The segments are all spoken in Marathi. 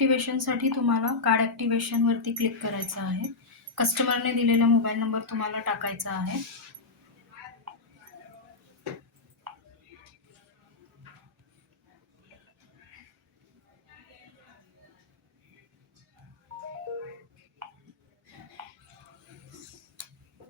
ॲक्टिव्हेशनसाठी तुम्हाला कार्ड ॲक्टिव्हेशनवरती क्लिक करायचं आहे. कस्टमरने दिलेला मोबाईल नंबर तुम्हाला टाकायचा आहे.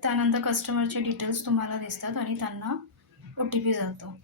त्यानंतर कस्टमरचे डिटेल्स तुम्हाला दिसतात आणि त्यांना OTP जातो.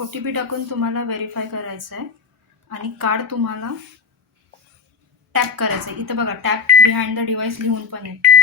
OTP टाकून तुम्हाला व्हेरीफाय करायचं आहे आणि कार्ड तुम्हाला टॅप करायचं आहे. इथं बघा टॅप बिहाइंड द डिव्हाइस लिहून पण येतं.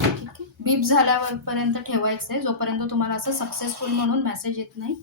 ठीक आहे. बीप झाल्यावरपर्यंत ठेवायचं आहे. जोपर्यंत तुम्हाला असं सक्सेसफुल म्हणून मेसेज येत नाही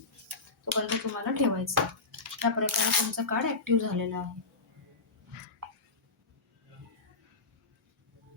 तोपर्यंत तुम्हाला ठेवायचं आहे. त्या प्रकारे तुमचं कार्ड ॲक्टिव्ह झालेलं आहे.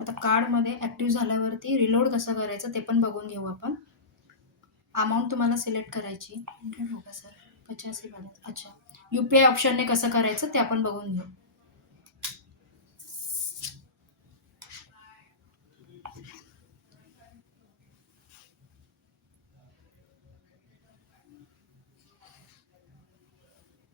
आता कार्डमध्ये ॲक्टिव्ह झाल्यावरती रिलोड कसं करायचं ते पण बघून घेऊ आपण. अमाऊंट तुम्हाला सिलेक्ट करायची. हो का सर 85 बॅलन्स. अच्छा, UPI ऑप्शनने कसं करायचं ते आपण बघून घेऊ.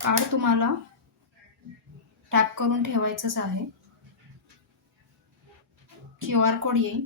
कार्ड तुम्हाला टॅप करून ठेवायचंच आहे. QR कोड येईल.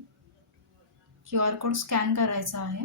QR कोड स्कॅन करायचा आहे.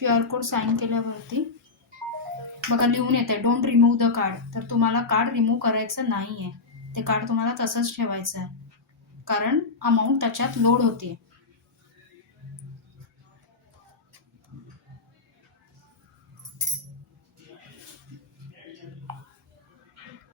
QR कोड साईन केल्यावरती बघा लिहून येते डोंट रिमूव्ह द कार्ड. तर तुम्हाला कार्ड रिमूव्ह करायचं नाही आहे. ते कार्ड तुम्हाला तसंच ठेवायचं आहे कारण अमाऊंट त्याच्यात लोड होते.